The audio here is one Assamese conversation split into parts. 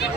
খেল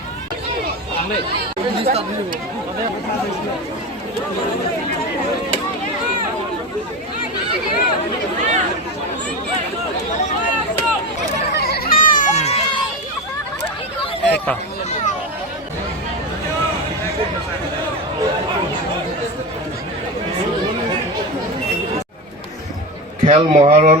মহাৰণ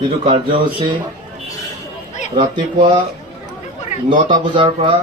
যিটো কাৰ্যসূচী ৰাতিপুৱা 9টা বজাৰ পৰা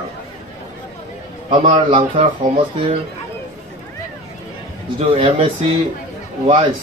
আমাৰ লাংখাৰ সমষ্টিৰ যিটো MSC ৱাইজ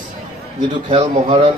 যিটো খেল মহাৰণ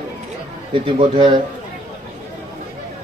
ইতিমধ্যে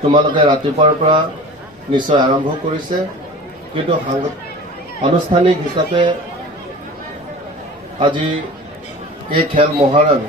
তোমালোকে ৰাতিপুৱাৰ পৰা নিশ্চয় আৰম্ভ কৰিছে, কিন্তু আনুষ্ঠানিক হিচাপে আজি এই খেল মহাৰণ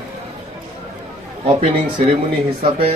অপেনিং চেৰিমনি হিচাপে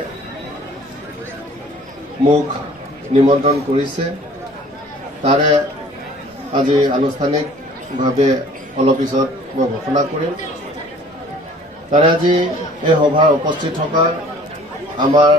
মোক নিমন্ত্ৰণ কৰিছে। তাৰে আজি আনুষ্ঠানিকভাৱে অলপ পিছত মই ঘোষণা কৰিম। তাৰে আজি এই সভাৰ উপস্থিত থকা আমাৰ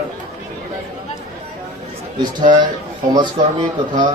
স্থায়ী সমাজকৰ্মী তথা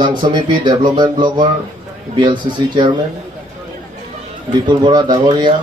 লাংচমিপি ডেভেলপমেণ্ট ব্লকৰ BLCC চেয়াৰমেন বিপুল বৰা ডাঙৰীয়া,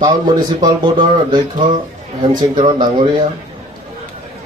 টাউন মিউনিচিপাল বোৰ্ডৰ অধ্যক্ষ হেমসিং তেৰণ ডাঙৰীয়া,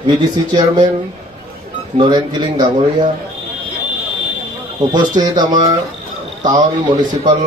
VDC চেয়াৰমেন নৰেন কিলিং ডাঙৰীয়া, উপস্থিত আমাৰ town municipal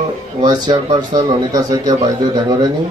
vice chairperson Anita Saikia বাইদেউ ডাঙৰণী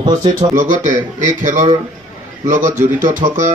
উপস্থিত, লগতে এই খেলৰ লগত জড়িত থকা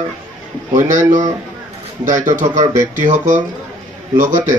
অন্যান্য দায়িত্ব থকাৰ ব্যক্তিসকল, লগতে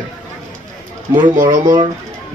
মোৰ মৰমৰ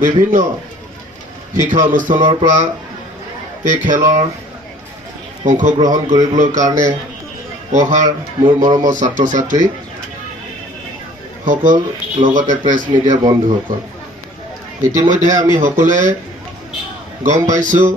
বিভিন্ন শিক্ষা অনুষ্ঠানৰ পৰা এই খেলৰ অংশগ্ৰহণ কৰিবলৈ কাৰণে অহাৰ মোৰ মৰমৰ ছাত্ৰ ছাত্ৰী সকল, লগতে প্ৰেছ মিডিয়া বন্ধুসকল, ইতিমধ্যে আমি সকলোৱে গম পাইছোঁ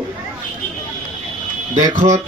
দেশত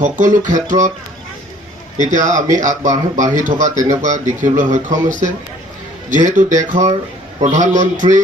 সকলো ক্ষেত্ৰত এতিয়া আমি আগবাঢ়ি থকা তেনেকুৱা দেখিবলৈ সক্ষম হৈছে। যিহেতু দেশৰ প্ৰধানমন্ত্ৰী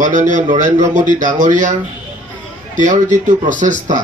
মাননীয় নৰেন্দ্ৰ মোদী ডাঙৰীয়াৰ তেওঁৰ যিটো প্ৰচেষ্টা,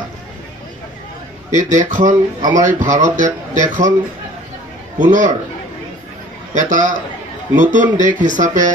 এই দেশখন আমাৰ ভাৰত দেশখন পুনৰ এটা নতুন দেশ হিচাপে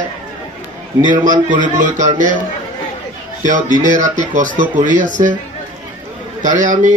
নিৰ্মাণ কৰিবলৈ কাৰণে তেওঁ দিনে ৰাতি কষ্ট কৰি আছে। তাৰে আমি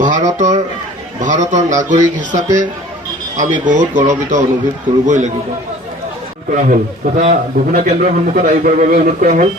ভাৰতৰ নাগৰিক হিচাপে আমি বহুত গৌৰৱিত অনুভৱ কৰিবই লাগিব। কৰা হ'ল তথা বিভিন্ন কেন্দ্ৰৰ সন্মুখত আহিবৰ বাবে অনুৰোধ কৰা হ'ল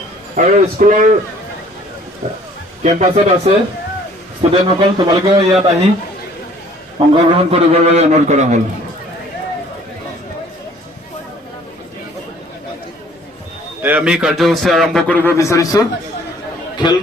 আৰু স্কুলৰ কেম্পাছত আছে ষ্টুডেণ্টসকল, তোমালোকেও ইয়াত আহি অংশগ্ৰহণ কৰিবৰ বাবে অনুৰোধ কৰা হ'ল। আমি কাৰ্যসূচী আৰম্ভ কৰিব বিচাৰিছোঁ। খেল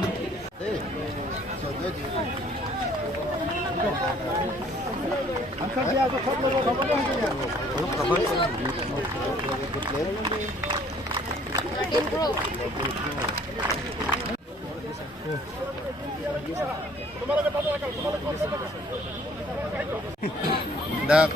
dak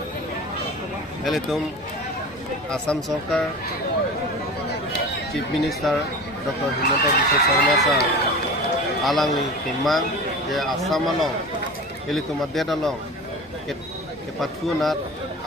elitum Assam Sarkar Chief Minister Dr. Himanta Biswa Sarma sir alangi timang je Assam along elitum adet along ke patkunat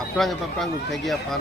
aprang uthegi apan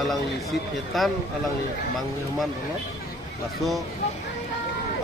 alangi sit etan alangi manghuman dolo laso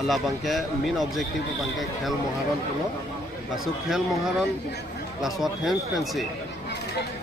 ala bangke main objective bangke khel moharon dolo laso khel moharon laswat hem pensi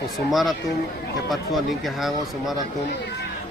sumaratum ke patua ning ke hango sumaratum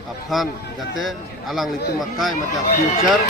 aphan jate alang litu makai mate future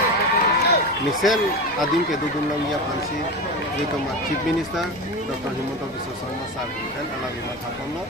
misen adim ke dudun langya pansi itu Chief Minister Dr. Himanta Biswa Sarma sar kan alang lima tapono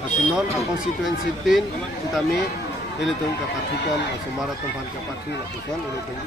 asinon constituency tin kitami ilitung ke patukon sumaratum pan ke patu patukon ilitung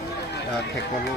tekpono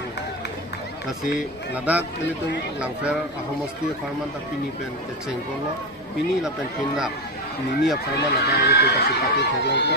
kasi ladak ilitung langfer ahomosti farman ta pini pen ke cengkono pini la pen pinap ini ya farman ladak ilitung kasi pati teglong ko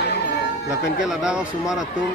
la pen ke ladak sumaratum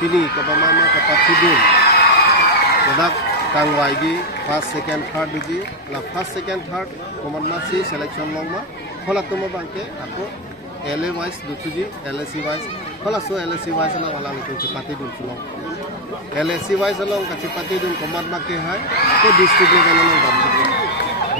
pini ke bamama ke patudun ladak kang waigi first second third duji la first second third komanasi selection longma khola tumo bangke ako LA wise dutuji LSC wise khola so LSC wise la wala ilitung chipati dun sulong LSC wise along kachipati dun command ma ke hai to district level along bangke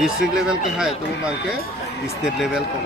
district level ke hai to bangke state level ko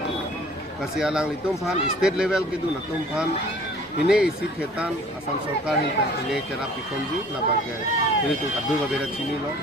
kasi alang litum phan state level ke dun atum phan ini isi thetan asam sarkar hin pen ini kera pikonji la bangke ini tu kadu babera chini lo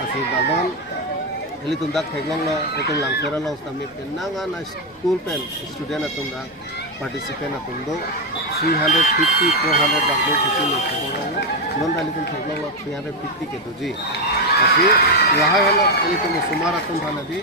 kasi balon ini tu dak theglong lo itu langfera lo stami penanga na school pen student atum dak participant atum do 350 400 bagdo kichini khobor non dali tum theglong lo 350 ke doji kasi yahai halo ini tu sumara tum hanadi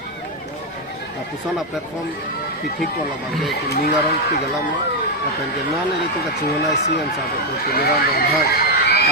pusona platform pitik ko lo bangke ningarong tigalam lo apen ke non ini tu kachungna CM sahabat tu tiniran romhang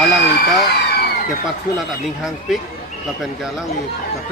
alang lita ke patuna ta ninghang pik lapen ke alang ni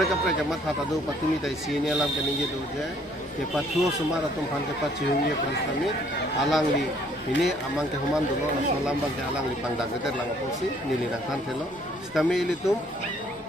kapre ke mat hata do patumi tai sini alam ke ninge do je ke patuo sumara tum phan ke pachiungi prastami alang li ini amang ke human do lo solam bang ke alang li pangda geter lang posi nili nang kan thelo stami ili tum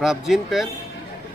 prabjin pen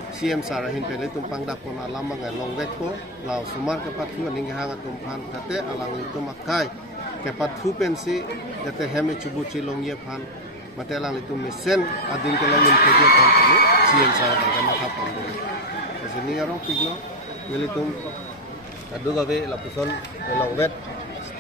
CM sarahin pen itu pangda pon alam bang longwek ko lao sumar ke patu ninge hang tum phan kate alang li tum makai ke patu pensi jate heme chubuchi longye phan mate alang li tum mesen adin ke longin kejo phan ko CM sara bang ma thap pon do asini arong piglo militum adu gabe la puson longwet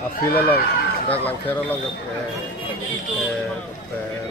afila long dak lang fera long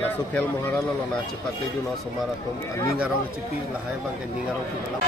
la sokel moharalo lo na chipate du no sumara tum ningarong chipi la hai bang ke ningarong pi la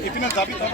इतना जाबी था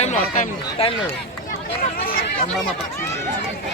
time no.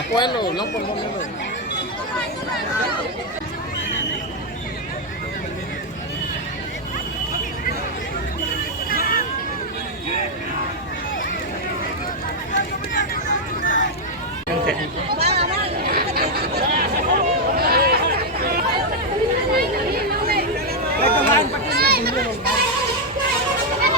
Ako ano, lang po mo ano.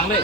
Ambil.